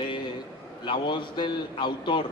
de la voz del autor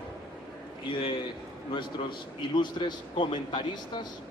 y de nuestros ilustres comentaristas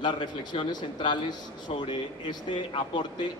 las reflexiones centrales sobre este aporte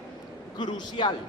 crucial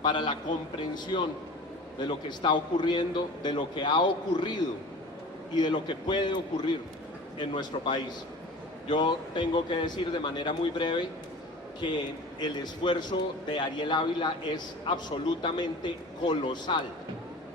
para la comprensión de lo que está ocurriendo, de lo que ha ocurrido y de lo que puede ocurrir en nuestro país. Yo tengo que decir de manera muy breve que el esfuerzo de Ariel Ávila es absolutamente colosal.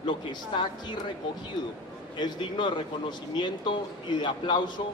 Lo que está aquí recogido es digno de reconocimiento y de aplauso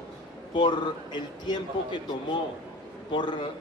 por el tiempo que tomó, por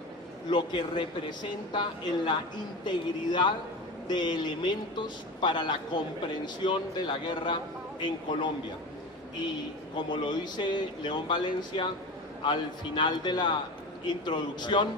lo que representa en la integridad de elementos para la comprensión de la guerra en Colombia. Y como lo dice León Valencia al final de la introducción,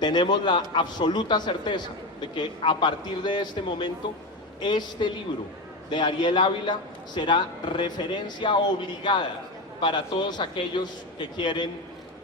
tenemos la absoluta certeza de que a partir de este momento, este libro de Ariel Ávila será referencia obligada para todos aquellos que quieren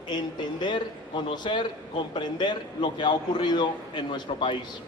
entender, conocer, comprender lo que ha ocurrido en nuestro país.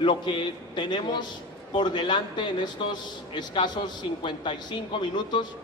Lo que tenemos por delante en estos escasos 55 minutos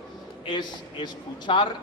es escuchar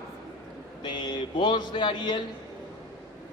de voz de Ariel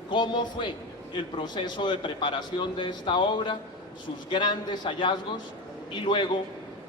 cómo fue el proceso de preparación de esta obra, sus grandes hallazgos, y luego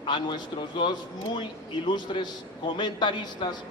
a nuestros dos muy ilustres comentaristas,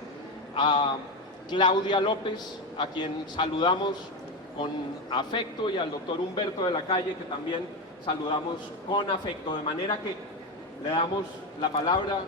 a Claudia López, a quien saludamos con afecto, y al doctor Humberto de la Calle, que también saludamos con afecto, de manera que le damos la palabra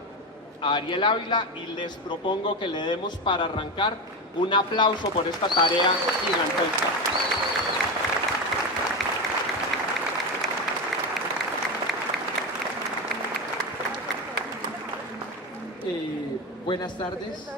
a Ariel Ávila y les propongo que le demos para arrancar un aplauso por esta tarea gigantesca. Buenas tardes,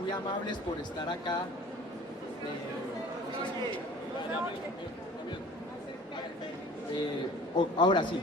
muy amables por estar acá. Ahora sí,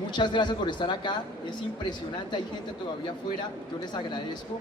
muchas gracias por estar acá, es impresionante, hay gente todavía afuera, yo les agradezco,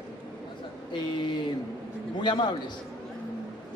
muy amables.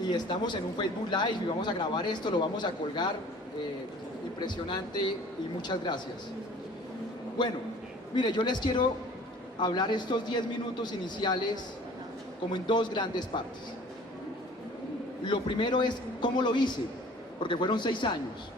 Y estamos en un Facebook Live y vamos a grabar esto, lo vamos a colgar, impresionante y muchas gracias. Bueno, mire, yo les quiero hablar estos 10 minutos iniciales como en dos grandes partes. Lo primero es cómo lo hice, porque fueron 6 años.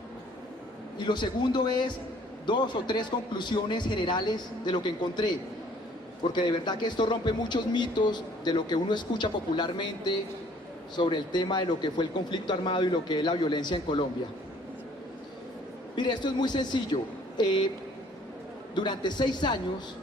Y lo segundo es 2 o 3 conclusiones generales de lo que encontré, porque de verdad que esto rompe muchos mitos de lo que uno escucha popularmente sobre el tema de lo que fue el conflicto armado y lo que es la violencia en Colombia. Mire, esto es muy sencillo. Durante 6 años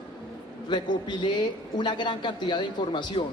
recopilé una gran cantidad de información.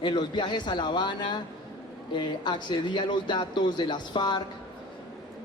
En los viajes a La Habana accedí a los datos de las FARC,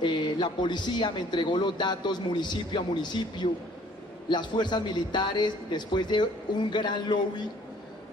la policía me entregó los datos municipio a municipio, las fuerzas militares, después de un gran lobby,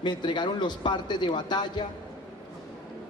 me entregaron los partes de batalla,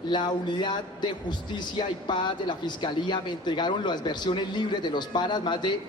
la unidad de justicia y paz de la Fiscalía me entregaron las versiones libres de los paras, más de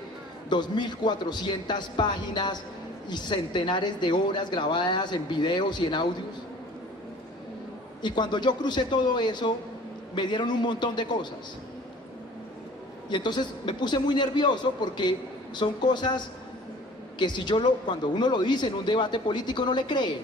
2.400 páginas y centenares de horas grabadas en videos y en audios. Y cuando yo crucé todo eso, me dieron un montón de cosas. Y entonces me puse muy nervioso porque son cosas que cuando uno lo dice en un debate político no le creen.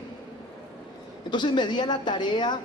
Entonces me di a la tarea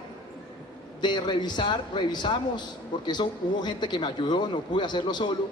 de revisamos, porque eso hubo gente que me ayudó, no pude hacerlo solo,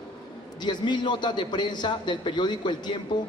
10.000 notas de prensa del periódico El Tiempo,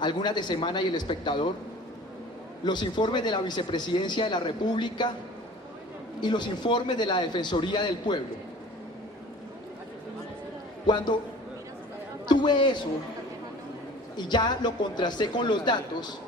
algunas de Semana y El Espectador, los informes de la Vicepresidencia de la República y los informes de la Defensoría del Pueblo. Cuando tuve eso y ya lo contrasté con los datos,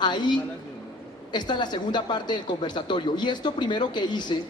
ahí esta es la segunda parte del conversatorio. Y esto primero que hice,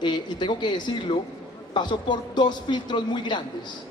y tengo que decirlo, pasó por 2 filtros muy grandes.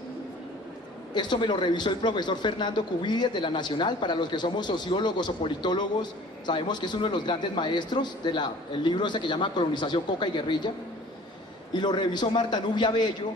Esto me lo revisó el profesor Fernando Cubides de la Nacional. Para los que somos sociólogos o politólogos, sabemos que es uno de los grandes maestros del libro ese que llama Colonización, Coca y Guerrilla. Y lo revisó Marta Nubia Bello,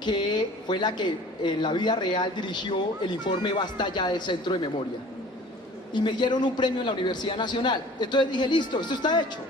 que fue la que en la vida real dirigió el informe Basta Ya del Centro de Memoria. Y me dieron un premio en la Universidad Nacional. Entonces dije, listo, esto está hecho.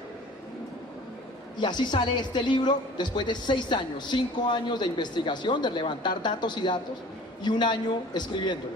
Y así sale este libro después de 6 años, 5 años de investigación, de levantar datos y datos, y 1 año escribiéndolo.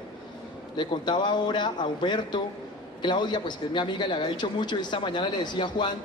Le contaba ahora a Humberto, Claudia, pues que es mi amiga, le había dicho mucho, y esta mañana le decía a Juan,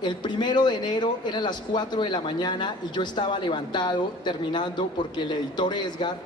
el 1 de enero eran las 4 de la mañana y yo estaba levantado terminando porque el editor Edgar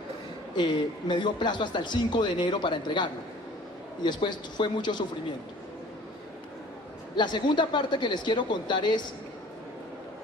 me dio plazo hasta el 5 de enero para entregarlo. Y después fue mucho sufrimiento. La segunda parte que les quiero contar es,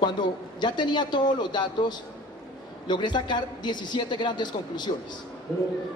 cuando ya tenía todos los datos, logré sacar 17 grandes conclusiones.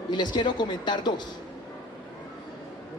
Y les quiero comentar dos.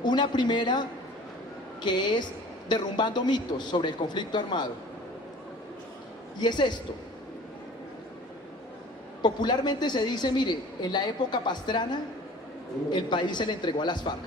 Una primera, que es derrumbando mitos sobre el conflicto armado. Y es esto. Popularmente se dice, mire, en la época Pastrana, el país se le entregó a las FARC.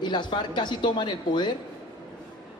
Y las FARC casi toman el poder,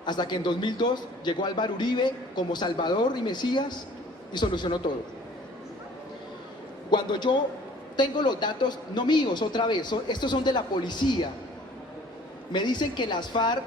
hasta que en 2002 llegó Álvaro Uribe como Salvador y Mesías y solucionó todo. Cuando yo tengo los datos, no míos otra vez, estos son de la policía, me dicen que las FARC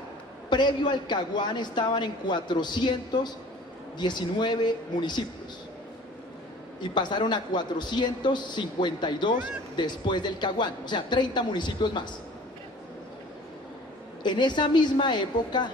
previo al Caguán estaban en 419 municipios y pasaron a 452 después del Caguán, o sea, 30 municipios más. En esa misma época,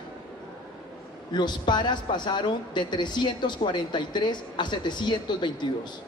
los paras pasaron de 343 a 722.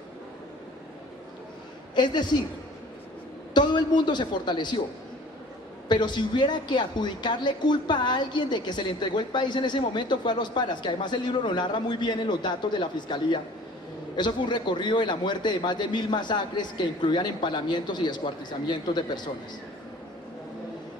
Es decir, todo el mundo se fortaleció, pero si hubiera que adjudicarle culpa a alguien de que se le entregó el país en ese momento fue a los paras, que además el libro lo narra muy bien en los datos de la Fiscalía. Eso fue un recorrido de la muerte de más de 1000 masacres que incluían empalamientos y descuartizamientos de personas.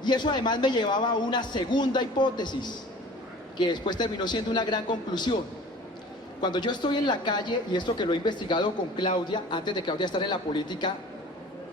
Y eso además me llevaba a una segunda hipótesis, que después terminó siendo una gran conclusión. Cuando yo estoy en la calle, y esto que lo he investigado con Claudia, antes de Claudia estar en la política,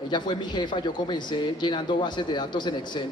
ella fue mi jefa, yo comencé llenando bases de datos en Excel.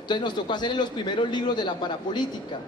Entonces nos tocó hacer en los primeros libros de la parapolítica.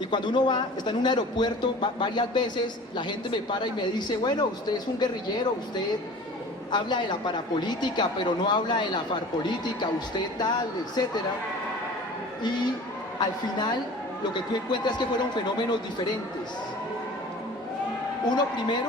Y cuando uno está en un aeropuerto, varias veces la gente me para y me dice, bueno, usted es un guerrillero, usted habla de la parapolítica, pero no habla de la farpolítica, usted tal, etcétera. Y al final, lo que tú encuentras es que fueron fenómenos diferentes. Uno primero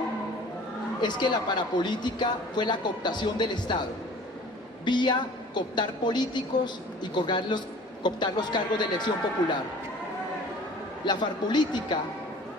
es que la parapolítica fue la cooptación del Estado, vía cooptar políticos y cooptar los cargos de elección popular. La farpolítica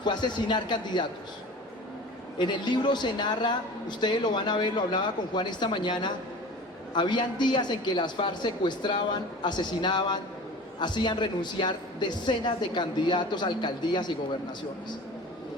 fue asesinar candidatos. En el libro se narra, ustedes lo van a ver, lo hablaba con Juan esta mañana, habían días en que las FARC secuestraban, asesinaban, hacían renunciar decenas de candidatos a alcaldías y gobernaciones.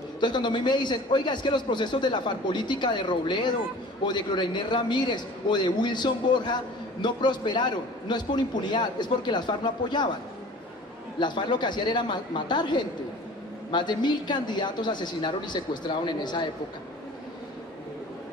Entonces cuando a mí me dicen, oiga, es que los procesos de la farpolítica de Robledo, o de Gloria Inés Ramírez, o de Wilson Borja, no prosperaron, no es por impunidad, es porque las FARC no apoyaban. Las FARC lo que hacían era matar gente. Más de 1000 candidatos asesinaron y secuestraron en esa época.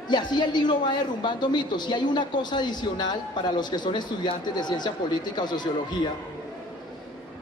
Y así el libro va derrumbando mitos. Y hay una cosa adicional para los que son estudiantes de ciencia política o sociología,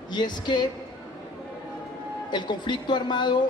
y es que el conflicto armado,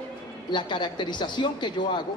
la caracterización que yo hago,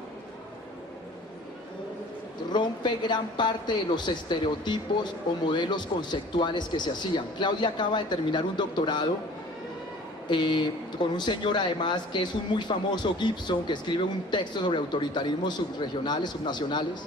rompe gran parte de los estereotipos o modelos conceptuales que se hacían. Claudia acaba de terminar un doctorado con un señor además que es un muy famoso, Gibson, que escribe un texto sobre autoritarismos subregionales, subnacionales.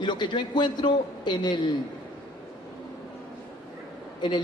Y lo que yo encuentro en el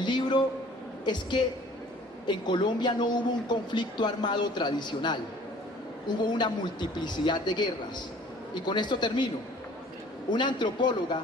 libro es que en Colombia no hubo un conflicto armado tradicional, hubo una multiplicidad de guerras. Y con esto termino. Una antropóloga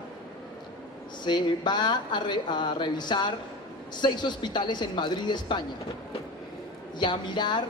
se va a revisar 6 hospitales en Madrid, España, y a mirar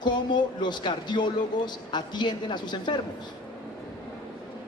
cómo los cardiólogos atienden a sus enfermos.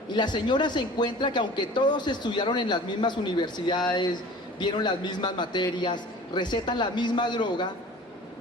Y la señora se encuentra que aunque todos estudiaron en las mismas universidades, vieron las mismas materias, recetan la misma droga,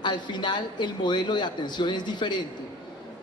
al final el modelo de atención es diferente.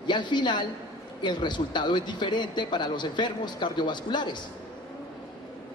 Y al final el resultado es diferente para los enfermos cardiovasculares.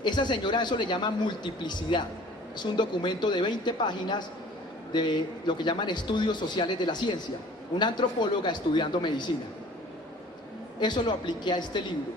Esa señora a eso le llama multiplicidad. Es un documento de 20 páginas de lo que llaman estudios sociales de la ciencia. Una antropóloga estudiando medicina. Eso lo apliqué a este libro.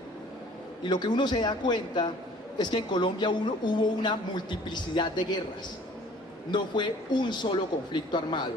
Y lo que uno se da cuenta es que en Colombia hubo una multiplicidad de guerras. No fue un solo conflicto armado,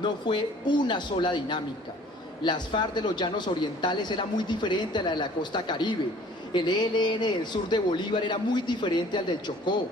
no fue una sola dinámica. Las FARC de los Llanos Orientales era muy diferente a la de la costa Caribe. El ELN del sur de Bolívar era muy diferente al del Chocó.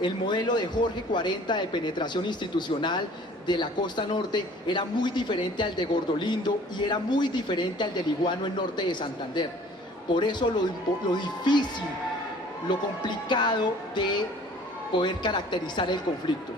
El modelo de Jorge 40 de penetración institucional de la costa norte era muy diferente al de Gordolindo y era muy diferente al del Iguano en norte de Santander. Por eso lo difícil, lo complicado de poder caracterizar el conflicto.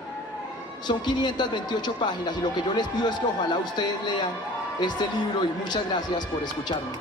Son 528 páginas y lo que yo les pido es que ojalá ustedes lean este libro y muchas gracias por escucharme.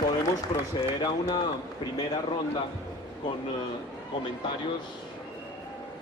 Podemos proceder a una primera ronda con comentarios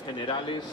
generales.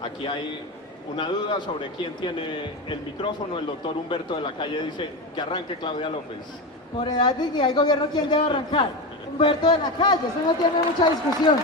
Aquí hay una duda sobre quién tiene el micrófono. El doctor Humberto de la Calle dice que arranque Claudia López. Por edad de que hay gobierno, ¿quién debe arrancar? Humberto de la Calle, eso no tiene mucha discusión.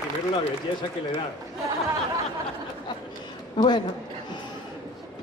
Primero la belleza que le da. Bueno,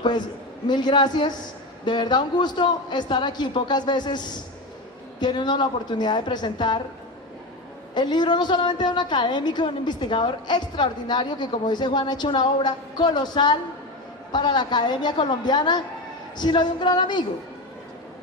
pues mil gracias. De verdad un gusto estar aquí. Pocas veces tiene uno la oportunidad de presentar el libro no solamente de un académico, de un investigador extraordinario que, como dice Juan, ha hecho una obra colosal para la academia colombiana, sino de un gran amigo.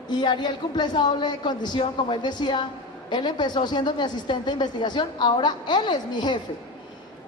Y Ariel cumple esa doble condición, como él decía, él empezó siendo mi asistente de investigación, ahora él es mi jefe.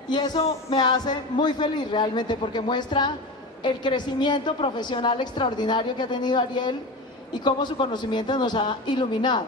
Y eso me hace muy feliz realmente porque muestra el crecimiento profesional extraordinario que ha tenido Ariel y cómo su conocimiento nos ha iluminado.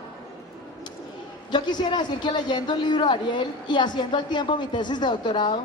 Yo quisiera decir que leyendo el libro de Ariel y haciendo al tiempo mi tesis de doctorado,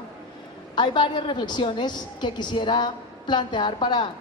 hay varias reflexiones que quisiera plantear para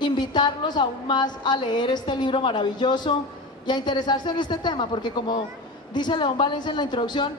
invitarlos aún más a leer este libro maravilloso y a interesarse en este tema, porque como dice León Valencia en la introducción,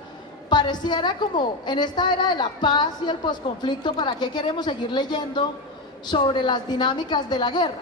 pareciera como en esta era de la paz y el posconflicto, ¿para qué queremos seguir leyendo sobre las dinámicas de la guerra?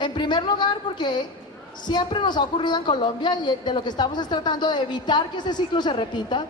En primer lugar, porque siempre nos ha ocurrido en Colombia y de lo que estamos es tratando de evitar que ese ciclo se repita,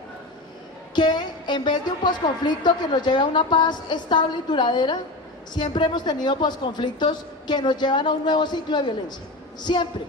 que en vez de un posconflicto que nos lleve a una paz estable y duradera, siempre hemos tenido posconflictos que nos llevan a un nuevo ciclo de violencia. Siempre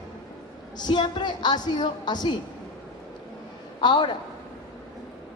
ha sido así. Ahora,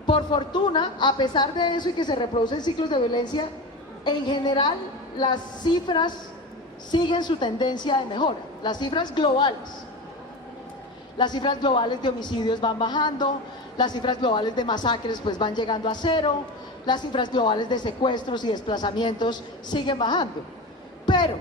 por fortuna, a pesar de eso y que se reproducen ciclos de violencia, en general las cifras siguen su tendencia de mejora, las cifras globales. Las cifras globales de homicidios van bajando, las cifras globales de masacres pues van llegando a cero, las cifras globales de secuestros y desplazamientos siguen bajando. Pero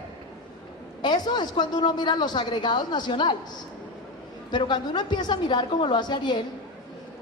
eso es cuando uno mira los agregados nacionales. Pero cuando uno empieza a mirar como lo hace Ariel,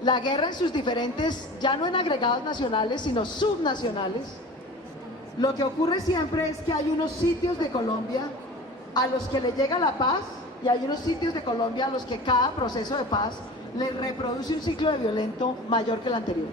la guerra en sus diferentes, ya no en agregados nacionales, sino subnacionales, lo que ocurre siempre es que hay unos sitios de Colombia a los que le llega la paz y hay unos sitios de Colombia a los que cada proceso de paz le reproduce un ciclo de violento mayor que el anterior.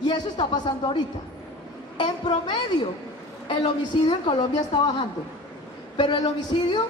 Y eso está pasando ahorita. En promedio, el homicidio en Colombia está bajando, pero el homicidio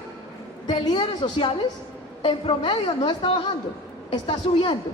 de líderes sociales en promedio no está bajando, está subiendo.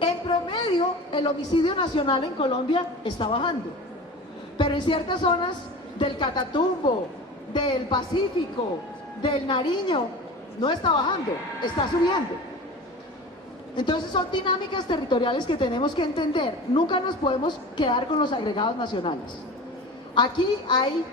En promedio, el homicidio nacional en Colombia está bajando, pero en ciertas zonas del Catatumbo, del Pacífico, del Nariño, no está bajando, está subiendo. Entonces son dinámicas territoriales que tenemos que entender. Nunca nos podemos quedar con los agregados nacionales. Aquí hay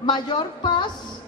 mayor paz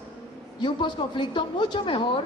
y un posconflicto mucho mejor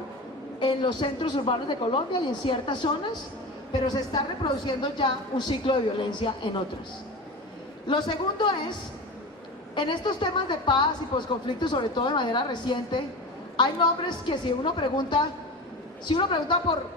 en los centros urbanos de Colombia y en ciertas zonas, pero se está reproduciendo ya un ciclo de violencia en otras. Lo segundo es, en estos temas de paz y posconflicto, sobre todo de manera reciente, hay nombres que si uno pregunta por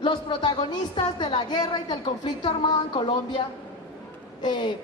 los protagonistas de la guerra y del conflicto armado en Colombia,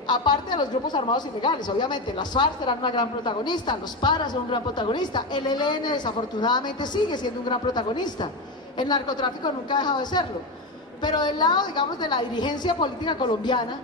aparte de los grupos armados ilegales, obviamente, las FARC eran una gran protagonista, los PARA son un gran protagonista, el ELN desafortunadamente sigue siendo un gran protagonista, el narcotráfico nunca ha dejado de serlo, pero del lado, digamos, de la dirigencia política colombiana,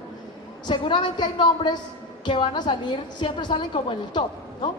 seguramente hay nombres que van a salir, siempre salen como en el top, ¿no?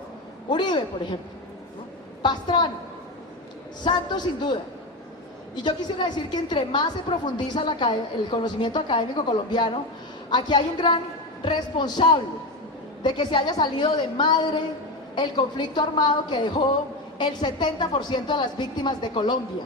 Uribe, por ejemplo, ¿no? Pastrana, Santos sin duda. Y yo quisiera decir que entre más se profundiza el conocimiento académico colombiano, aquí hay un gran responsable de que se haya salido de madre el conflicto armado que dejó el 70% de las víctimas de Colombia.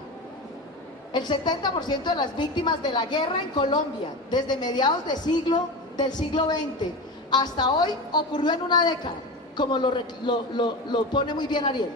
El 70% de las víctimas de la guerra en Colombia, desde mediados del siglo XX hasta hoy, ocurrió en una década, como lo pone muy bien Ariel.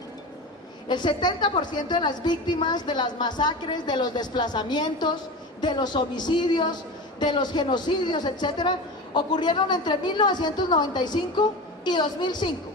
El 70% de las víctimas de las masacres, de los desplazamientos, de los homicidios, de los genocidios, etcétera, ocurrieron entre 1995 y 2005.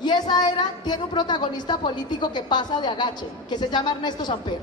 Y esa era tiene un protagonista político que pasa de agache, que se llama Ernesto Samper.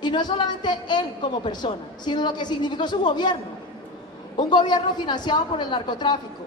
Y no es solamente él como persona, sino lo que significó su gobierno. Un gobierno financiado por el narcotráfico,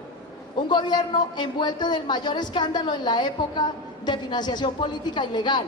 un gobierno envuelto en el mayor escándalo en la época de financiación política ilegal,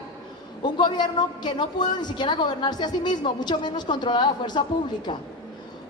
un gobierno que no pudo ni siquiera gobernarse a sí mismo, mucho menos controlar la fuerza pública,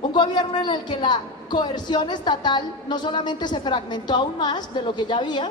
un gobierno en el que la coerción estatal no solamente se fragmentó aún más de lo que ya había,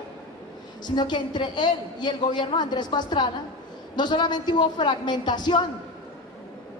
sino que entre él y el gobierno de Andrés Pastrana no solamente hubo fragmentación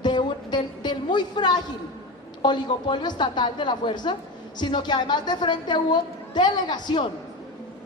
del muy frágil oligopolio estatal de la fuerza, sino que además de frente hubo delegación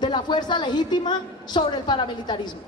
de la fuerza legítima sobre el paramilitarismo.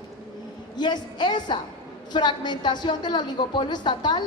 Y es esa fragmentación del oligopolio estatal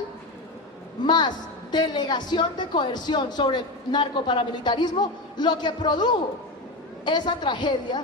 más delegación de coerción sobre el narcoparamilitarismo lo que produjo esa tragedia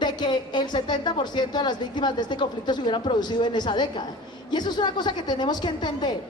de que el 70% de las víctimas de este conflicto se hubieran producido en esa década. Y eso es una cosa que tenemos que entender,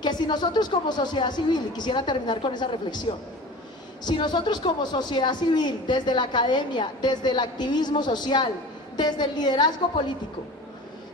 que si nosotros como sociedad civil, y quisiera terminar con esa reflexión, si nosotros como sociedad civil, desde la academia, desde el activismo social, desde el liderazgo político,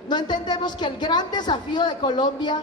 no entendemos que el gran desafío de Colombia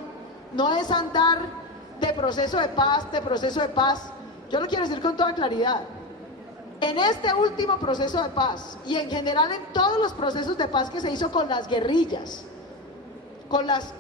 no es andar de proceso de paz, yo lo quiero decir con toda claridad. En este último proceso de paz y en general en todos los procesos de paz que se hizo con las guerrillas, con las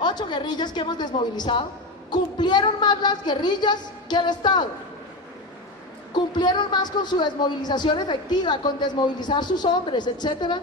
8 guerrillas que hemos desmovilizado, cumplieron más las guerrillas que el Estado. Cumplieron más con su desmovilización efectiva, con desmovilizar sus hombres, etcétera,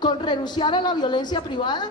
con renunciar a la violencia privada,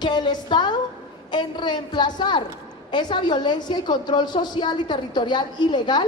que el Estado en reemplazar esa violencia y control social y territorial ilegal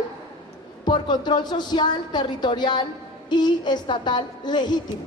por control social, territorial y estatal legítimo.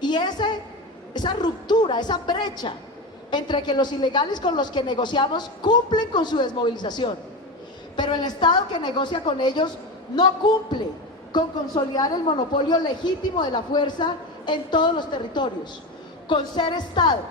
Y esa ruptura, esa brecha entre que los ilegales con los que negociamos cumplen con su desmovilización, pero el Estado que negocia con ellos no cumple con consolidar el monopolio legítimo de la fuerza en todos los territorios, con ser Estado.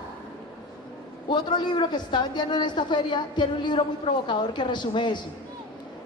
Otro libro que se está vendiendo en esta feria tiene un libro muy provocador que resume eso.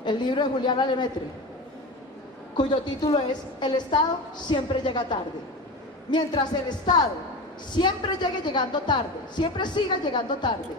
El libro de Juliana Lemaitre, cuyo título es El Estado siempre llega tarde. Mientras el Estado siempre llegue llegando tarde, siempre siga llegando tarde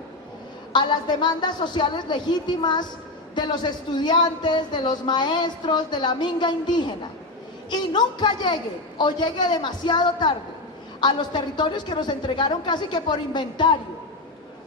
a las demandas sociales legítimas de los estudiantes, de los maestros, de la minga indígena, y nunca llegue o llegue demasiado tarde a los territorios que nos entregaron casi que por inventario,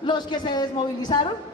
los que se desmovilizaron,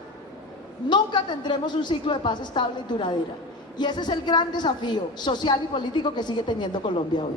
nunca tendremos un ciclo de paz estable y duradera. Y ese es el gran desafío social y político que sigue teniendo Colombia hoy.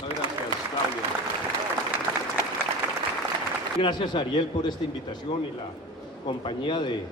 Gracias, Claudia. Gracias, Ariel, por esta invitación y la compañía de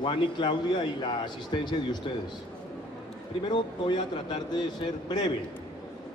Juan y Claudia y la asistencia de ustedes. Primero voy a tratar de ser breve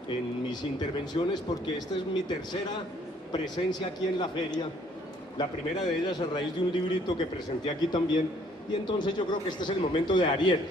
en mis intervenciones porque esta es mi tercera presencia aquí en la feria. La primera de ellas a raíz de un librito que presenté aquí también, y entonces yo creo que este es el momento de Ariel,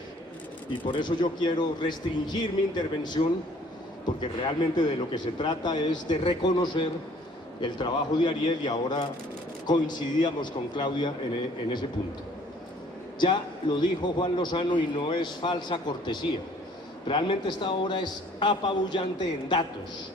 y por eso yo quiero restringir mi intervención, porque realmente de lo que se trata es de reconocer el trabajo de Ariel, y ahora coincidíamos con Claudia en ese punto. Ya lo dijo Juan Lozano y no es falsa cortesía, realmente esta obra es apabullante en datos,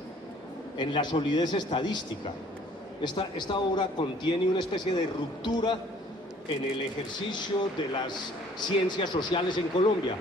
en la solidez estadística. Esta obra contiene una especie de ruptura en el ejercicio de las ciencias sociales en Colombia.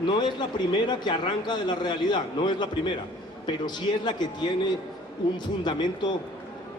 No es la primera que arranca de la realidad, no es la primera, pero sí es la que tiene un fundamento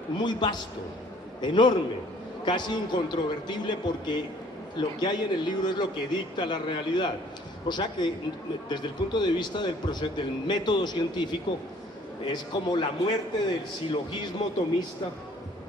muy vasto, enorme, casi incontrovertible, porque lo que hay en el libro es lo que dicta la realidad. O sea que desde el punto de vista del método científico, es como la muerte del silogismo tomista,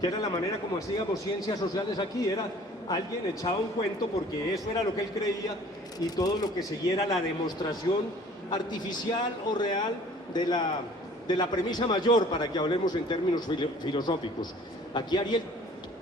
que era la manera como hacíamos ciencias sociales aquí. Era alguien echaba un cuento porque eso era lo que él creía, y todo lo que siguiera la demostración artificial o real de la premisa mayor, para que hablemos en términos filosóficos. Aquí Ariel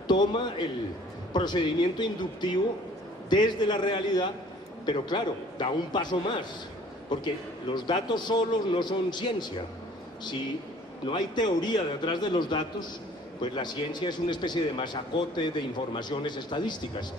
toma el procedimiento inductivo desde la realidad, pero claro, da un paso más, porque los datos solos no son ciencia. Si no hay teoría detrás de los datos, pues la ciencia es una especie de masacote de informaciones estadísticas.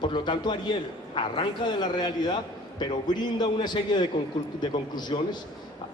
Por lo tanto, Ariel arranca de la realidad, pero brinda una serie de conclusiones,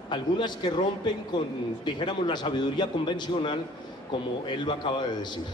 algunas que rompen con, dijéramos, la sabiduría convencional, como él lo acaba de decir.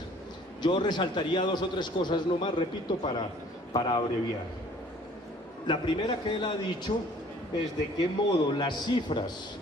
Yo resaltaría 2 o 3 cosas nomás, repito, para abreviar. La primera que él ha dicho es de qué modo las cifras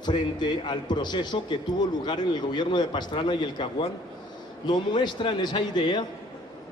frente al proceso que tuvo lugar en el gobierno de Pastrana y el Caguán no muestran esa idea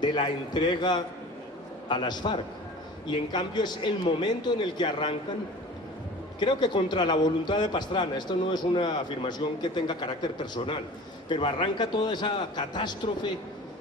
de la entrega a las FARC, y en cambio es el momento en el que arrancan, creo que contra la voluntad de Pastrana. Esto no es una afirmación que tenga carácter personal, pero arranca toda esa catástrofe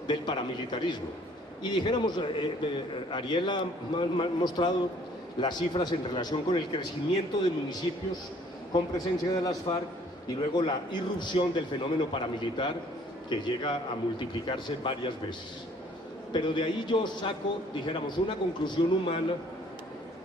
del paramilitarismo. Y dijéramos, Ariel ha mostrado las cifras en relación con el crecimiento de municipios con presencia de las FARC y luego la irrupción del fenómeno paramilitar, que llega a multiplicarse varias veces. Pero de ahí yo saco, dijéramos, una conclusión humana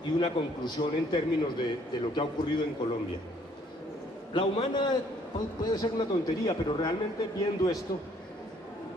y una conclusión en términos de lo que ha ocurrido en Colombia. La humana puede ser una tontería, pero realmente viendo esto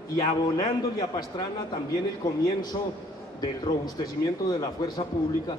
y abonándole a Pastrana también el comienzo del robustecimiento de la fuerza pública,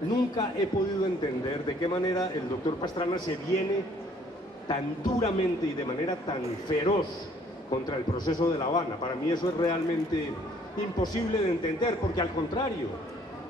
nunca he podido entender de qué manera el doctor Pastrana se viene tan duramente y de manera tan feroz contra el proceso de La Habana. Para mí eso es realmente imposible de entender, porque al contrario,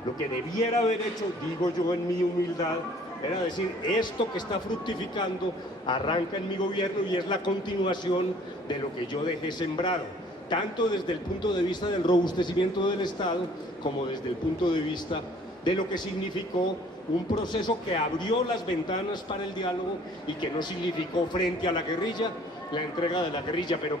lo que debiera haber hecho, digo yo en mi humildad, era decir, esto que está fructificando arranca en mi gobierno y es la continuación de lo que yo dejé sembrado, tanto desde el punto de vista del robustecimiento del Estado como desde el punto de vista de lo que significó un proceso que abrió las ventanas para el diálogo y que no significó frente a la guerrilla la entrega de la guerrilla. Pero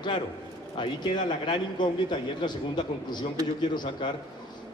claro, ahí queda la gran incógnita, y es la segunda conclusión que yo quiero sacar,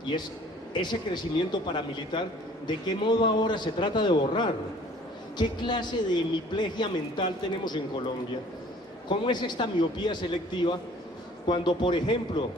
y es ese crecimiento paramilitar, ¿de qué modo ahora se trata de borrarlo? ¿Qué clase de hemiplegia mental tenemos en Colombia? ¿Cómo es esta miopía selectiva cuando, por ejemplo,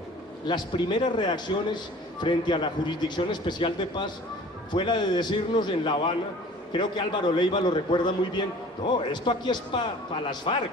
las primeras reacciones frente a la Jurisdicción Especial de Paz fue la de decirnos en La Habana, creo que Álvaro Leiva lo recuerda muy bien, no, esto aquí es para las FARC?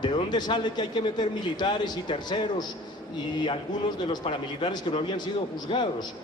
¿De dónde sale que hay que meter militares y terceros y algunos de los paramilitares que no habían sido juzgados?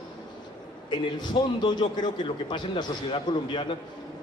En el fondo yo creo que lo que pasa en la sociedad colombiana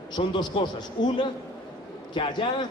son 2 cosas. Una, que allá,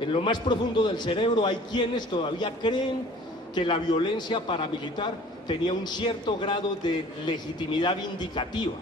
en lo más profundo del cerebro, hay quienes todavía creen que la violencia paramilitar tenía un cierto grado de legitimidad vindicativa.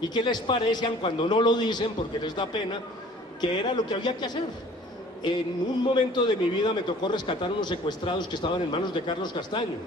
¿Y qué les parecían cuando no lo dicen, porque les da pena, que era lo que había que hacer? En un momento de mi vida me tocó rescatar unos secuestrados que estaban en manos de Carlos Castaño.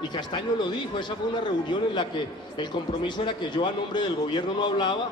Y Castaño lo dijo, esa fue una reunión en la que el compromiso era que yo a nombre del gobierno no hablaba,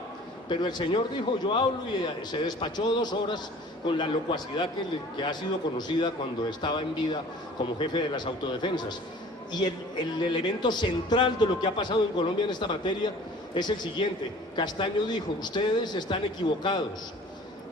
pero el señor dijo, yo hablo, y se despachó 2 horas con la locuacidad que ha sido conocida cuando estaba en vida como jefe de las autodefensas. Y el elemento central de lo que ha pasado en Colombia en esta materia es el siguiente. Castaño dijo, ustedes están equivocados.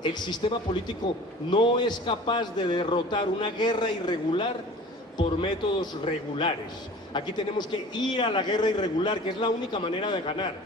El sistema político no es capaz de derrotar una guerra irregular por métodos regulares. Aquí tenemos que ir a la guerra irregular, que es la única manera de ganar.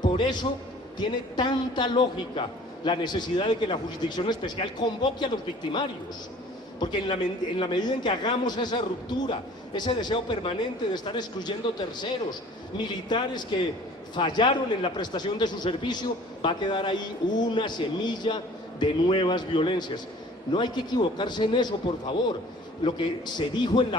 Por eso tiene tanta lógica la necesidad de que la Jurisdicción Especial convoque a los victimarios. Porque en la medida en que hagamos esa ruptura, ese deseo permanente de estar excluyendo terceros, militares que fallaron en la prestación de su servicio, va a quedar ahí una semilla de nuevas violencias. No hay que equivocarse en eso, por favor. Lo que se dijo en La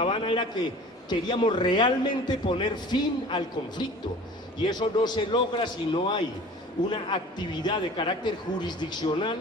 Habana era que queríamos realmente poner fin al conflicto, y eso no se logra si no hay una actividad de carácter jurisdiccional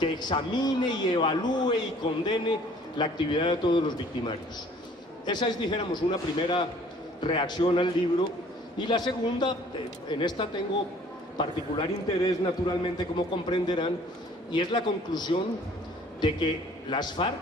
que examine y evalúe y condene la actividad de todos los victimarios. Esa es, dijéramos, una primera reacción al libro. Y la segunda, en esta tengo particular interés, naturalmente, como comprenderán, y es la conclusión de que las FARC,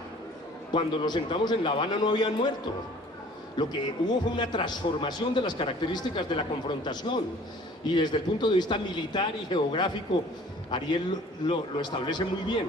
cuando nos sentamos en La Habana, no habían muerto. Lo que hubo fue una transformación de las características de la confrontación, y desde el punto de vista militar y geográfico, Ariel lo establece muy bien,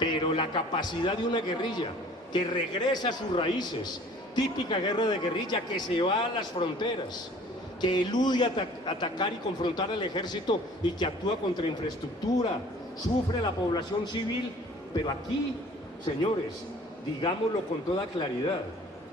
pero la capacidad de una guerrilla que regresa a sus raíces, típica guerra de guerrilla que se va a las fronteras, que elude atacar y confrontar al ejército y que actúa contra infraestructura, sufre la población civil, pero aquí Señores, digámoslo con toda claridad,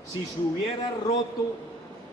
si se hubiera roto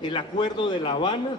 el acuerdo de La Habana,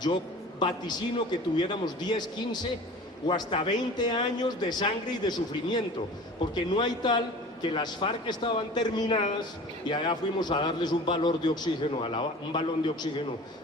yo vaticino que tuviéramos 10, 15 o hasta 20 años de sangre y de sufrimiento, porque no hay tal que las FARC estaban terminadas y allá fuimos a darles un balón de oxígeno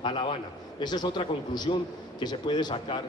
a La Habana. Esa es otra conclusión que se puede sacar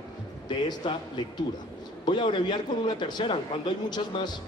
de esta lectura. Voy a abreviar con una tercera, cuando hay muchas más,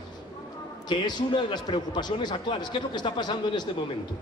que es una de las preocupaciones actuales. ¿Qué es lo que está pasando en este momento?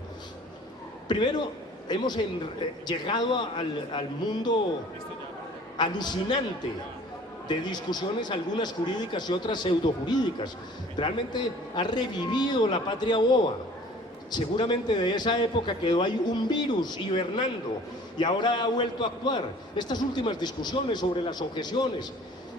Primero, hemos llegado al mundo alucinante de discusiones, algunas jurídicas y otras pseudojurídicas. Realmente ha revivido la patria boba. Seguramente de esa época quedó ahí un virus hibernando y ahora ha vuelto a actuar. Estas últimas discusiones sobre las objeciones,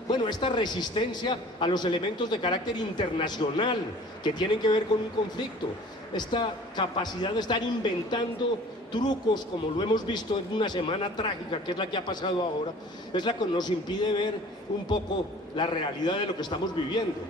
bueno, esta resistencia a los elementos de carácter internacional que tienen que ver con un conflicto, esta capacidad de estar inventando trucos, como lo hemos visto en una semana trágica, que es la que ha pasado ahora, es la que nos impide ver un poco la realidad de lo que estamos viviendo.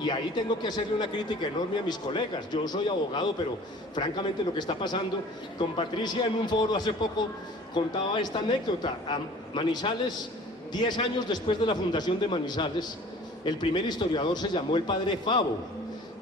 Y ahí tengo que hacerle una crítica enorme a mis colegas. Yo soy abogado, pero francamente lo que está pasando, con Patricia en un foro hace poco contaba esta anécdota. A Manizales, 10 años después de la fundación de Manizales, el primer historiador se llamó el padre Favo,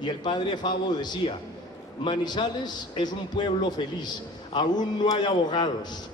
y el padre Favo decía: Manizales es un pueblo feliz, aún no hay abogados.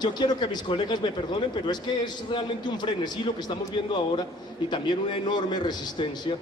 Yo quiero que mis colegas me perdonen, pero es que es realmente un frenesí lo que estamos viendo ahora y también una enorme resistencia,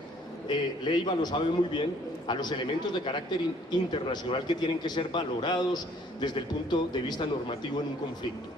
Leiva lo sabe muy bien, a los elementos de carácter internacional que tienen que ser valorados desde el punto de vista normativo en un conflicto.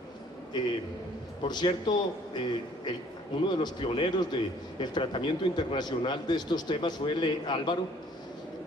Por cierto, uno de los pioneros del tratamiento internacional de estos temas fue Álvaro,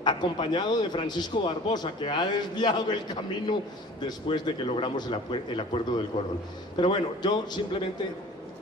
acompañado de Francisco Barbosa, que ha desviado el camino después de que logramos el acuerdo del Colón. Pero bueno, yo simplemente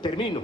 termino.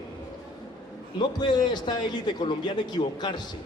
No puede esta élite colombiana equivocarse,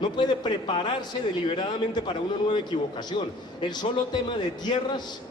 no puede prepararse deliberadamente para una nueva equivocación. El solo tema de tierras,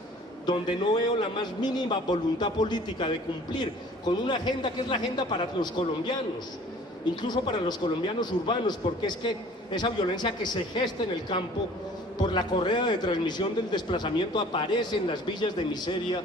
donde no veo la más mínima voluntad política de cumplir con una agenda que es la agenda para los colombianos, incluso para los colombianos urbanos, porque es que esa violencia que se gesta en el campo por la correa de transmisión del desplazamiento aparece en las villas de miseria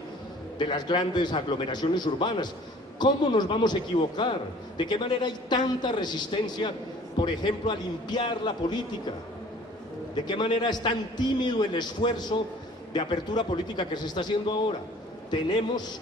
de las grandes aglomeraciones urbanas. ¿Cómo nos vamos a equivocar? ¿De qué manera hay tanta resistencia, por ejemplo, a limpiar la política? ¿De qué manera es tan tímido el esfuerzo de apertura política que se está haciendo ahora? Tenemos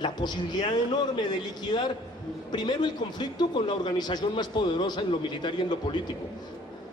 la posibilidad enorme de liquidar primero el conflicto con la organización más poderosa en lo militar y en lo político.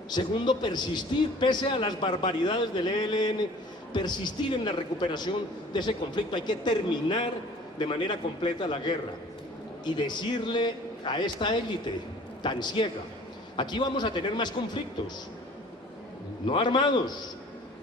Segundo, persistir, pese a las barbaridades del ELN, persistir en la recuperación de ese conflicto. Hay que terminar de manera completa la guerra y decirle a esta élite tan ciega: aquí vamos a tener más conflictos, no armados,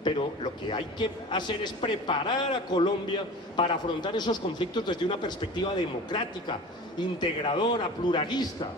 pero lo que hay que hacer es preparar a Colombia para afrontar esos conflictos desde una perspectiva democrática, integradora, pluralista.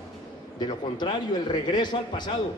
De lo contrario, el regreso al pasado,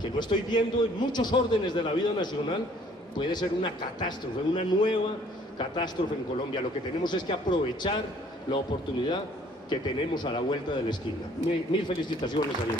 que lo estoy viendo en muchos órdenes de la vida nacional, puede ser una catástrofe, una nueva catástrofe en Colombia. Lo que tenemos es que aprovechar la oportunidad que tenemos a la vuelta de la esquina. Mil felicitaciones, Ariel.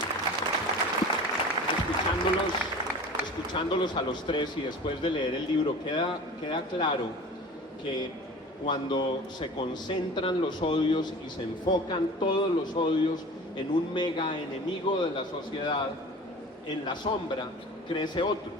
Escuchándolos a los tres y después de leer el libro, queda claro que cuando se concentran los odios y se enfocan todos los odios en un mega enemigo de la sociedad, en la sombra crece otro.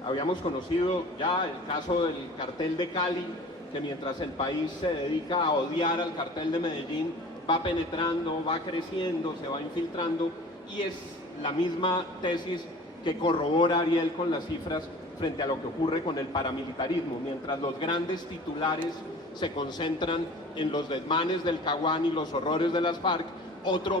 Habíamos conocido ya el caso del cartel de Cali, que mientras el país se dedica a odiar al cartel de Medellín, va penetrando, va creciendo, se va infiltrando, y es la misma tesis que corrobora Ariel con las cifras frente a lo que ocurre con el paramilitarismo. Mientras los grandes titulares se concentran en los desmanes del Caguán y los horrores de las FARC, otro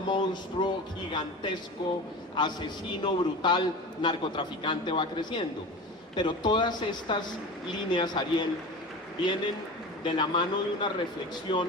monstruo gigantesco, asesino, brutal, narcotraficante va creciendo. Pero todas estas líneas, Ariel, vienen de la mano de una reflexión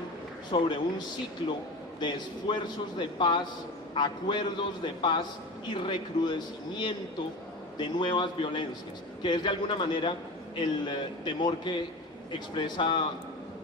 sobre un ciclo de esfuerzos de paz, acuerdos de paz y recrudecimiento de nuevas violencias, que es de alguna manera el temor que expresa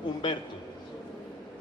Humberto.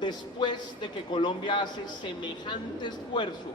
Después de que Colombia hace semejante esfuerzo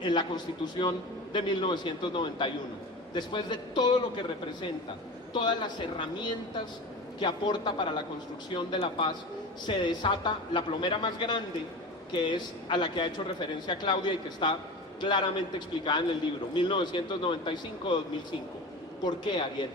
en la Constitución de 1991, después de todo lo que representa, todas las herramientas que aporta para la construcción de la paz, se desata la plomera más grande, que es a la que ha hecho referencia Claudia y que está claramente explicada en el libro, 1995-2005. ¿Por qué, Ariel?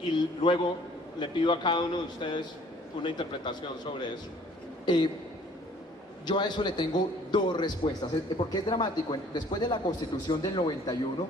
Y luego le pido a cada uno de ustedes una interpretación sobre eso. Yo a eso le tengo dos respuestas, porque es dramático. Después de la Constitución del 91,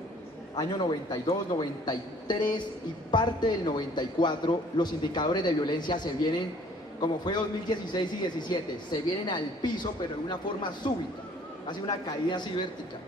año 92, 93 y parte del 94, los indicadores de violencia se vienen, como fue 2016 y 17, se vienen al piso, pero de una forma súbita, hace una caída así vertical.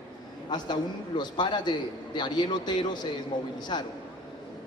Hasta los paras de Ariel Otero se desmovilizaron.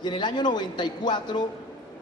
Y en el año 94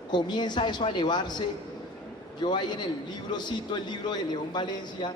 comienza eso a elevarse. Yo ahí en el libro cito el libro de León Valencia,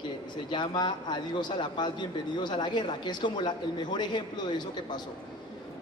que se llama Adiós a la paz, bienvenidos a la guerra, que es como el mejor ejemplo de eso que pasó.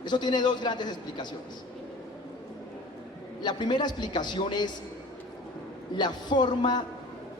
Eso tiene dos grandes explicaciones. La primera explicación es la forma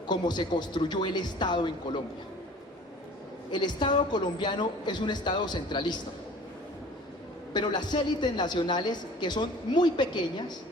como se construyó el Estado en Colombia. El Estado colombiano es un Estado centralista, pero las élites nacionales, que son muy pequeñas,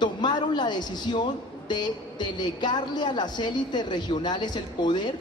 tomaron la decisión de delegarle a las élites regionales el poder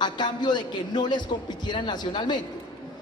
a cambio de que no les compitieran nacionalmente.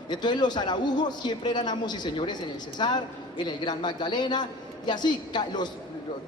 Entonces los araujos siempre eran amos y señores en el Cesar, en el Gran Magdalena, y así los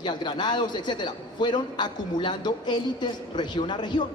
Díaz Granados, etcétera, fueron acumulando élites región a región.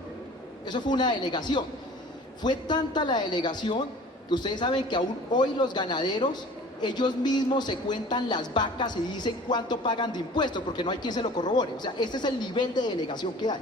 Eso fue una delegación. Fue tanta la delegación que ustedes saben que aún hoy los ganaderos, ellos mismos se cuentan las vacas y dicen cuánto pagan de impuestos, porque no hay quien se lo corrobore. O sea, este es el nivel de delegación que hay.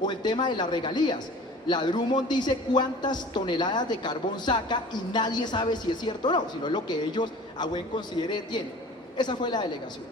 O el tema de las regalías. La Drummond dice cuántas toneladas de carbón saca y nadie sabe si es cierto o no, sino es lo que ellos a buen considere tienen. Esa fue la delegación.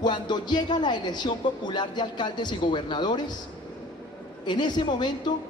Cuando llega la elección popular de alcaldes y gobernadores, en ese momento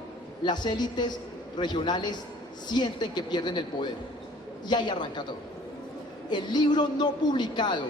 las élites regionales sienten que pierden el poder. Y ahí arranca todo. El libro no publicado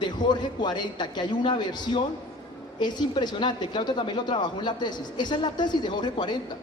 de Jorge 40, que hay una versión, es impresionante. Claudia también lo trabajó en la tesis. Esa es la tesis de Jorge 40.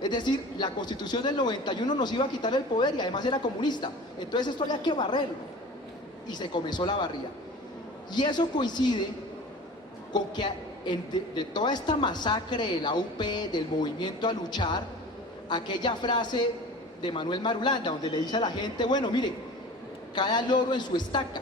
Es decir, la Constitución del 91 nos iba a quitar el poder y además era comunista. Entonces esto había que barrerlo. Y se comenzó la barrida. Y eso coincide con que de toda esta masacre de la UP, del movimiento a luchar, aquella frase de Manuel Marulanda, donde le dice a la gente, bueno, mire, cada loro en su estaca,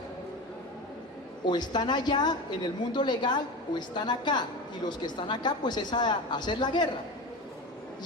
o están allá en el mundo legal o están acá, y los que están acá pues es a hacer la guerra.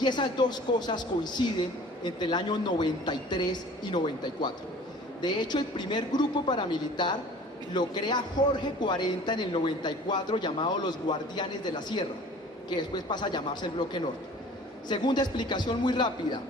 Y esas dos cosas coinciden entre el año 93 y 94. De hecho, el primer grupo paramilitar lo crea Jorge 40 en el 94, llamado los Guardianes de la Sierra, que después pasa a llamarse el Bloque Norte. Segunda explicación muy rápida.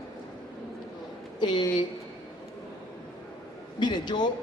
Miren, yo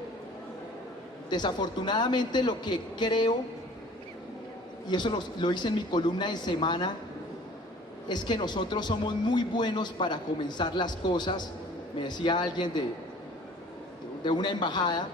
desafortunadamente lo que creo, y eso lo hice en mi columna en Semana, es que nosotros somos muy buenos para comenzar las cosas, me decía alguien de una embajada,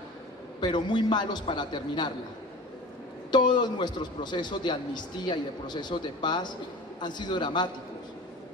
pero muy malos para terminarla. Todos nuestros procesos de amnistía y de procesos de paz han sido dramáticos.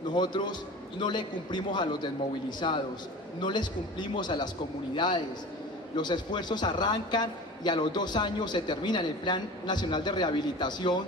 Nosotros no le cumplimos a los desmovilizados, no les cumplimos a las comunidades. Los esfuerzos arrancan y a los 2 años se terminan. El Plan Nacional de Rehabilitación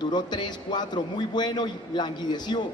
duró 3, 4, muy bueno y languideció.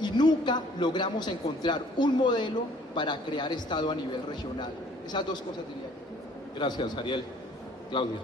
Y nunca logramos encontrar un modelo para crear Estado a nivel regional. Esas dos cosas diría yo. Gracias, Ariel. Claudia.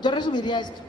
Yo resumiría esto.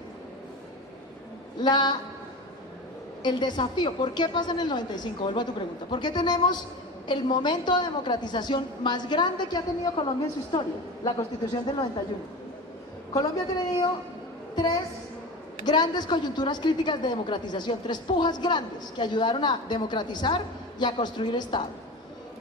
El desafío, ¿por qué pasa en el 95? Vuelvo a tu pregunta. ¿Por qué tenemos el momento de democratización más grande que ha tenido Colombia en su historia? La Constitución del 91. Colombia ha tenido 3 grandes coyunturas críticas de democratización, 3 pujas grandes que ayudaron a democratizar y a construir Estado.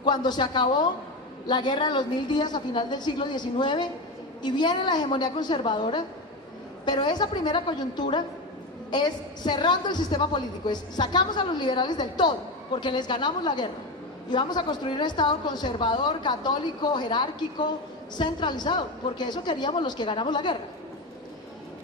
Cuando se acabó la guerra de los 1000 días a final del siglo XIX y viene la hegemonía conservadora, pero esa primera coyuntura es cerrando el sistema político, es sacamos a los liberales del todo, porque les ganamos la guerra y vamos a construir un Estado conservador, católico, jerárquico, centralizado, porque eso queríamos los que ganamos la guerra.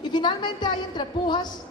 Y finalmente hay entre pujas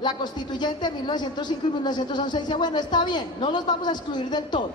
la constituyente de 1905 y 1911 dice, bueno, está bien, no los vamos a excluir del todo,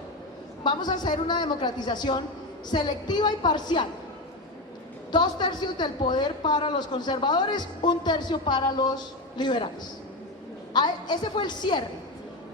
vamos a hacer una democratización selectiva y parcial. 2/3 del poder para los conservadores, 1/3 para los liberales. Ese fue el cierre.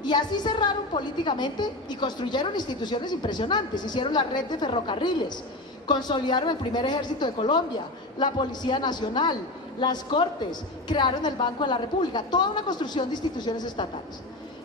Y así cerraron políticamente y construyeron instituciones impresionantes. Hicieron la red de ferrocarriles, consolidaron el primer ejército de Colombia, la Policía Nacional, las Cortes, crearon el Banco de la República, toda una construcción de instituciones estatales.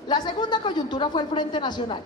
La segunda coyuntura fue el Frente Nacional.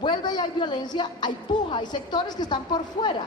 Vuelve y hay violencia, hay puja, hay sectores que están por fuera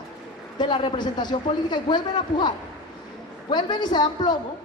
de la representación política y vuelven a pujar. Vuelven y se dan plomo,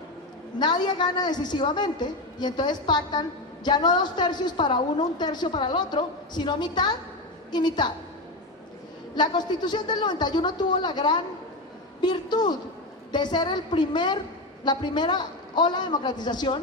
nadie gana decisivamente y entonces pactan ya no 2/3 para uno, 1/3 para el otro, sino mitad y mitad. La Constitución del 91 tuvo la gran virtud de ser la primera ola de democratización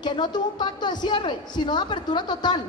que no tuvo un pacto de cierre, sino de apertura total.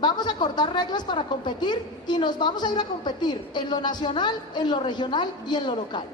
Vamos a acordar reglas para competir y nos vamos a ir a competir en lo nacional, en lo regional y en lo local.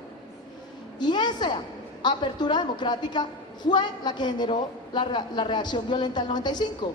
Y esa apertura democrática fue la que generó la reacción violenta del 95,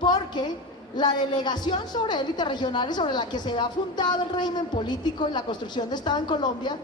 porque la delegación sobre élites regionales sobre la que se ha fundado el régimen político y la construcción de Estado en Colombia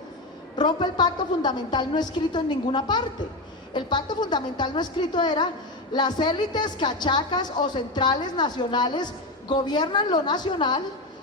rompe el pacto fundamental no escrito en ninguna parte. El pacto fundamental no escrito era: las élites cachacas o centrales nacionales gobiernan lo nacional,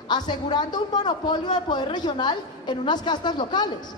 asegurando un monopolio de poder regional en unas castas locales,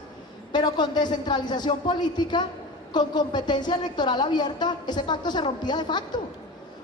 pero con descentralización política, con competencia electoral abierta. Ese pacto se rompía de facto,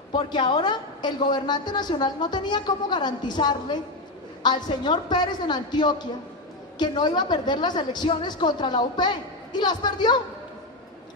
porque ahora el gobernante nacional no tenía cómo garantizarle al señor Pérez en Antioquia que no iba a perder las elecciones contra la UP, y las perdió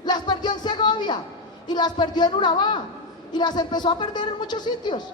en Segovia, y las perdió en Urabá, y las empezó a perder en muchos sitios.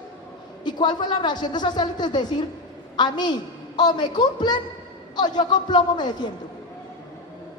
¿Y cuál fue la reacción de esas élites? Decir: a mí o me cumplen o yo con plomo me defiendo.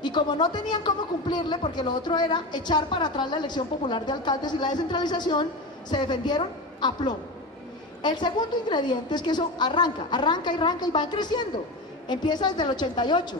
Y como no tenían cómo cumplirle, porque lo otro era echar para atrás la elección popular de alcaldes y la descentralización, se defendieron a plomo. El segundo ingrediente es que eso arranca y va creciendo. Empieza desde el 88.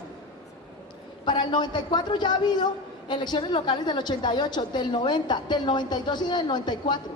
Para el 94 ya ha habido elecciones locales del 88, del 90, del 92 y del 94.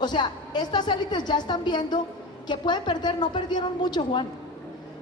O sea, estas élites ya están viendo que pueden perder. No perdieron mucho, Juan.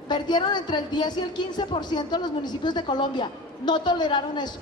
Perdieron entre el 10 y el 15% de los municipios de Colombia. No toleraron eso.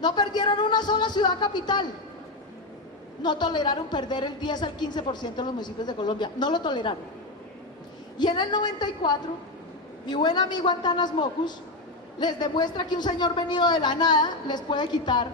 No perdieron una sola ciudad capital. No toleraron perder el 10 al 15% de los municipios de Colombia. No lo toleraron. Y en el 94, mi buen amigo Antanas Mocus les demuestra que un señor venido de la nada les puede quitar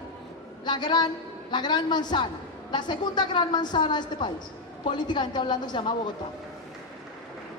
la gran manzana, la segunda gran manzana de este país, políticamente hablando, que se llama Bogotá.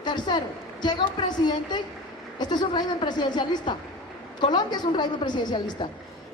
Tercero, llega un presidente. Este es un régimen presidencialista. Colombia es un régimen presidencialista.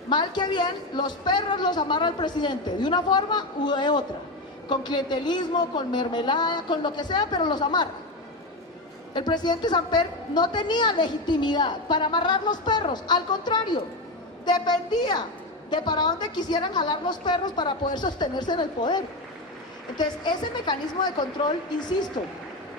Mal que bien, los perros los amarra el presidente, de una forma u de otra, con clientelismo, con mermelada, con lo que sea, pero los amarra. El presidente Samper no tenía legitimidad para amarrar los perros, al contrario, dependía de para dónde quisieran jalar los perros para poder sostenerse en el poder. Entonces, ese mecanismo de control, insisto,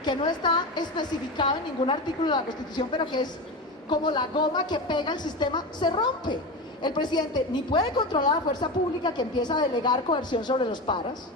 que no está especificado en ningún artículo de la Constitución, pero que es como la goma que pega el sistema, se rompe. El presidente ni puede controlar a la fuerza pública que empieza a delegar coerción sobre los paras,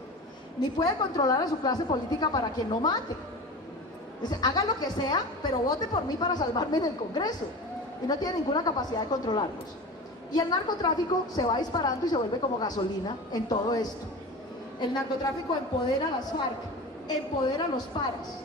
ni puede controlar a su clase política para que no mate. Dice: haga lo que sea, pero vote por mí para salvarme en el Congreso. Y no tiene ninguna capacidad de controlarlos. Y el narcotráfico se va disparando y se vuelve como gasolina en todo esto. El narcotráfico empodera a las FARC, empodera a los paras.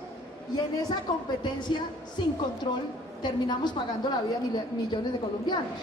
Y en esa competencia sin control terminamos pagando la vida a millones de colombianos.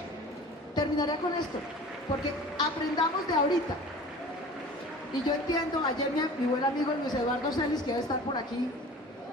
Terminaré con esto, porque aprendamos de ahorita. Y yo entiendo, ayer mi buen amigo Luis Eduardo Celis, que debe estar por aquí,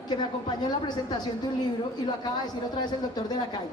que me acompañó en la presentación de un libro, y lo acaba de decir otra vez el doctor de la calle.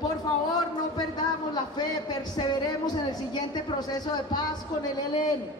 Por favor, no perdamos la fe, perseveremos en el siguiente proceso de paz con el ELN.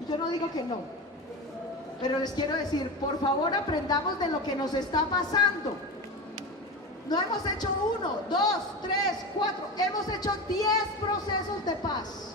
Y yo no digo que no, pero les quiero decir, por favor, aprendamos de lo que nos está pasando. No hemos hecho 1, 2, 3, 4, hemos hecho 10 procesos de paz.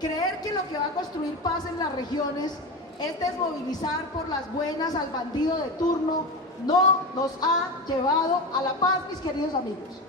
Creer que lo que va a construir paz en las regiones es desmovilizar por las buenas al bandido de turno no nos ha llevado a la paz, mis queridos amigos.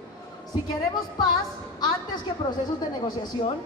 Si queremos paz antes que procesos de negociación,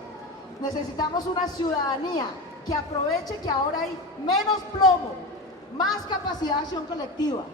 necesitamos una ciudadanía que aproveche que ahora hay menos plomo, más capacidad de acción colectiva,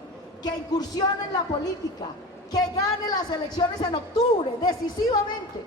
que incursione en la política, que gane las elecciones en octubre, decisivamente,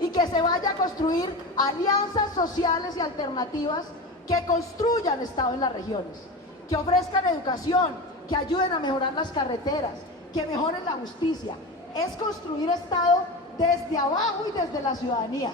y que se vaya a construir alianzas sociales y alternativas que construyan Estado en las regiones, que ofrezcan educación, que ayuden a mejorar las carreteras, que mejoren la justicia. Es construir Estado desde abajo y desde la ciudadanía,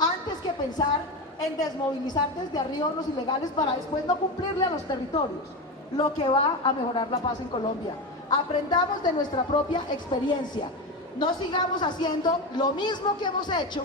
antes que pensar en desmovilizar desde arriba a los ilegales para después no cumplirle a los territorios, lo que va a mejorar la paz en Colombia. Aprendamos de nuestra propia experiencia, no sigamos haciendo lo mismo que hemos hecho,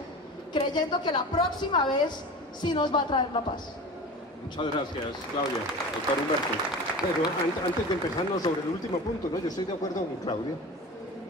creyendo que la próxima vez sí nos va a traer la paz. Muchas gracias, Claudia. Doctor Humberto. Pero antes de empezarnos sobre el último punto, ¿no? Yo estoy de acuerdo con Claudia.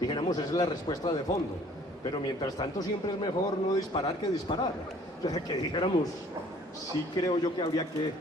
Dijéramos, esa es la respuesta de fondo. Pero mientras tanto siempre es mejor no disparar que disparar. O sea, que dijéramos, sí creo yo que habría que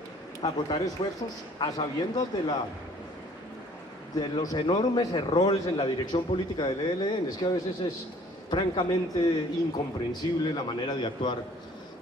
agotar esfuerzos a sabiendas de los enormes errores en la dirección política del ELN. Es que a veces es francamente incomprensible la manera de actuar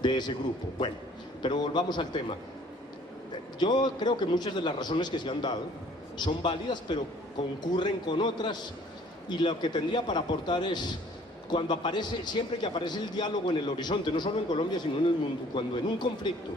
de ese grupo. Bueno, pero volvamos al tema. Yo creo que muchas de las razones que se han dado son válidas, pero concurren con otras, y lo que tendría para aportar es, cuando aparece, siempre que aparece el diálogo en el horizonte, no solo en Colombia, sino en el mundo, cuando en un conflicto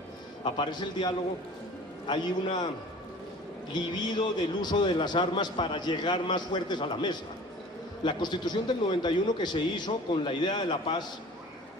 aparece el diálogo, hay una libido del uso de las armas para llegar más fuertes a la mesa. La Constitución del 91 que se hizo con la idea de la paz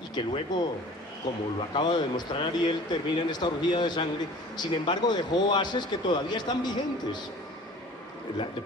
y que luego, como lo acaba de demostrar Ariel, termina en esta orgía de sangre, sin embargo dejó bases que todavía están vigentes.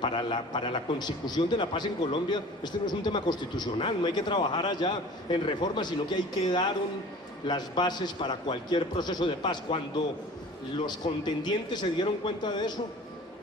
Para la consecución de la paz en Colombia, este no es un tema constitucional, no hay que trabajar allá en reformas, sino que ahí quedaron las bases para cualquier proceso de paz. Cuando los contendientes se dieron cuenta de eso,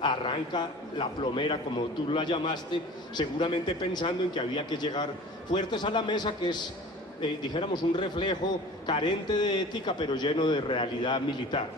arranca la plomera, como tú la llamaste, seguramente pensando en que había que llegar fuertes a la mesa, que es, dijéramos, un reflejo carente de ética, pero lleno de realidad militar.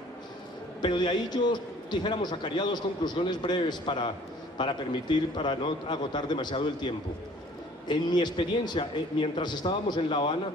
Pero de ahí yo, dijéramos, sacaría dos conclusiones breves para no agotar demasiado el tiempo. En mi experiencia, mientras estábamos en La Habana,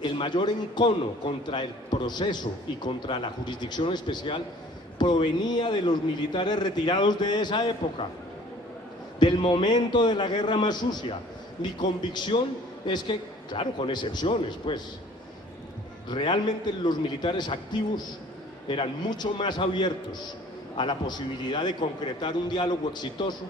el mayor encono contra el proceso y contra la jurisdicción especial provenía de los militares retirados de esa época, del momento de la guerra más sucia. Mi convicción es que, claro, con excepciones, pues, realmente los militares activos eran mucho más abiertos a la posibilidad de concretar un diálogo exitoso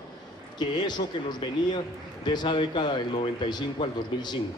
que eso que nos venía de esa década del 95 al 2005.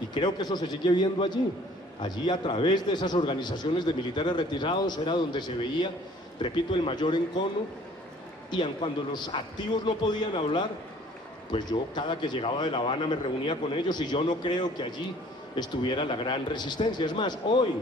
Y creo que eso se sigue viendo allí. Allí, a través de esas organizaciones de militares retirados, era donde se veía, repito, el mayor encono. Y cuando los activos no podían hablar, pues yo cada que llegaba de La Habana me reunía con ellos, y yo no creo que allí estuviera la gran resistencia. Es más, hoy,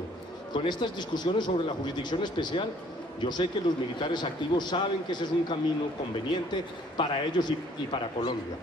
con estas discusiones sobre la jurisdicción especial, yo sé que los militares activos saben que ese es un camino conveniente para ellos y para Colombia.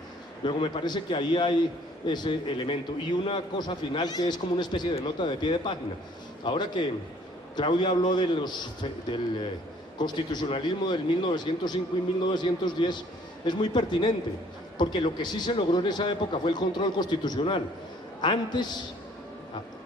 Luego me parece que ahí hay ese elemento. Y una cosa final que es como una especie de nota de pie de página. Ahora que Claudia habló del constitucionalismo del 1905 y 1910, es muy pertinente, porque lo que sí se logró en esa época fue el control constitucional. Antes,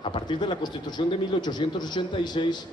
a partir de la Constitución de 1886,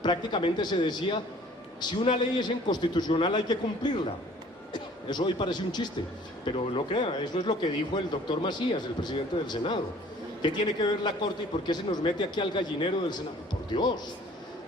prácticamente se decía, si una ley es inconstitucional hay que cumplirla. Eso hoy parece un chiste, pero no crea, eso es lo que dijo el doctor Macías, el presidente del Senado. ¿Qué tiene que ver la Corte y por qué se nos mete aquí al gallinero del Senado? Por Dios,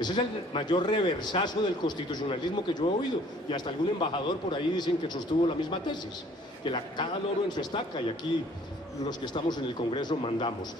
ese es el mayor reversazo del constitucionalismo que yo he oído, y hasta algún embajador por ahí dicen que sostuvo la misma tesis, que cada loro en su estaca, y aquí los que estamos en el Congreso mandamos,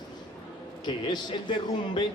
que es el derrumbe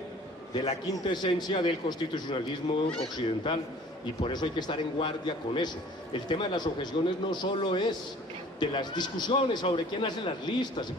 de la quinta esencia del constitucionalismo occidental. Y por eso hay que estar en guardia con eso. El tema de las objeciones no solo es de las discusiones sobre quién hace las listas,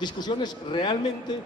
discusiones realmente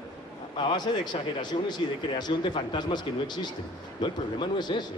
a base de exageraciones y de creación de fantasmas que no existen. No, el problema no es ese.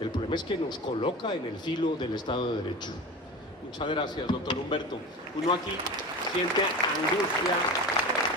El problema es que nos coloca en el filo del Estado de Derecho. Muchas gracias, doctor Humberto. Uno aquí siente angustia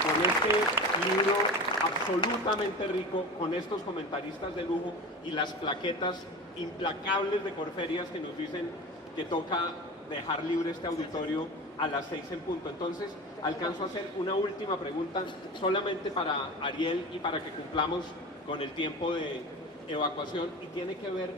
con este libro absolutamente rico, con estos comentaristas de lujo y las plaquetas implacables de Corferias que nos dicen que toca dejar libre este auditorio a las 6 en punto. Entonces, alcanzo a hacer una última pregunta solamente para Ariel y para que cumplamos con el tiempo de evacuación, y tiene que ver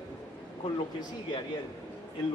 con lo que sigue, Ariel. en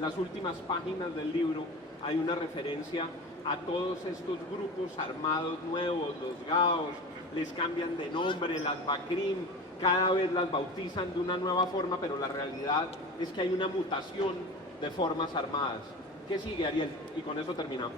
las últimas páginas del libro hay una referencia a todos estos grupos armados nuevos, los GAOs, les cambian de nombre, las BACRIM, cada vez las bautizan de una nueva forma, pero la realidad es que hay una mutación de formas armadas. ¿Qué sigue, Ariel? Y con eso terminamos.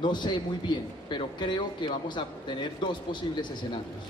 No sé muy bien, pero creo que vamos a tener dos posibles escenarios.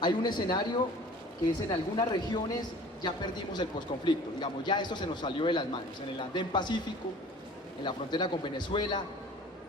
Hay un escenario que es en algunas regiones ya perdimos el posconflicto, digamos, ya esto se nos salió de las manos, en el Andén Pacífico, en la frontera con Venezuela,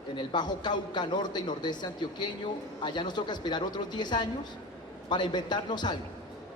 en el Bajo Cauca, norte y nordeste antioqueño, allá nos toca esperar otros 10 años para inventarnos algo.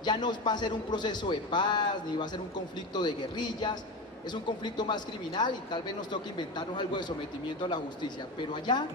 Ya no va a ser un proceso de paz, ni va a ser un conflicto de guerrillas, es un conflicto más criminal y tal vez nos toque inventarnos algo de sometimiento a la justicia, pero allá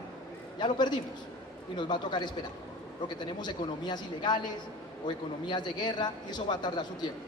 ya lo perdimos y nos va a tocar esperar, porque tenemos economías ilegales o economías de guerra y eso va a tardar su tiempo.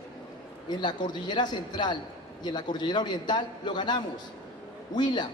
En la cordillera central y en la cordillera oriental lo ganamos. Huila,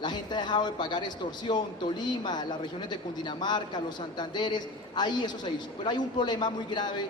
la gente ha dejado de pagar extorsión, Tolima, las regiones de Cundinamarca, los Santanderes, ahí eso se hizo. Pero hay un problema muy grave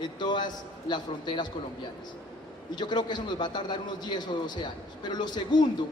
en todas las fronteras colombianas. Y yo creo que eso nos va a tardar unos 10 o 12 años. Pero lo segundo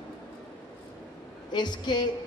es que,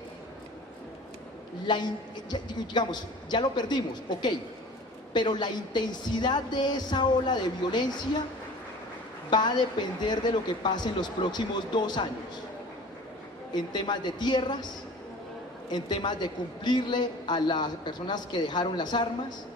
digamos, ya lo perdimos, ok, pero la intensidad de esa ola de violencia va a depender de lo que pase en los próximos 2 años. En temas de tierras, en temas de cumplirle a las personas que dejaron las armas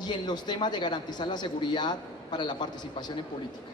y en los temas de garantizar la seguridad para la participación en política.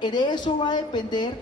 De eso va a depender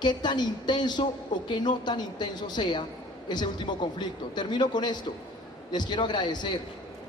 qué tan intenso o qué no tan intenso sea ese último conflicto. Termino con esto. Les quiero agradecer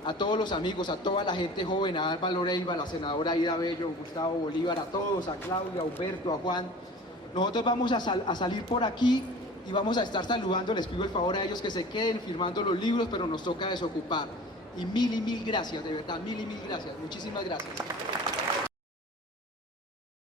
a todos los amigos, a toda la gente joven, a Álvaro Leiva, a la senadora Aida Bello, Gustavo Bolívar, a todos, a Claudia, a Humberto, a Juan. Nosotros vamos a salir por aquí y vamos a estar saludando, les pido el favor a ellos que se queden firmando los libros, pero nos toca desocupar. Y mil gracias, de verdad, mil gracias, muchísimas gracias.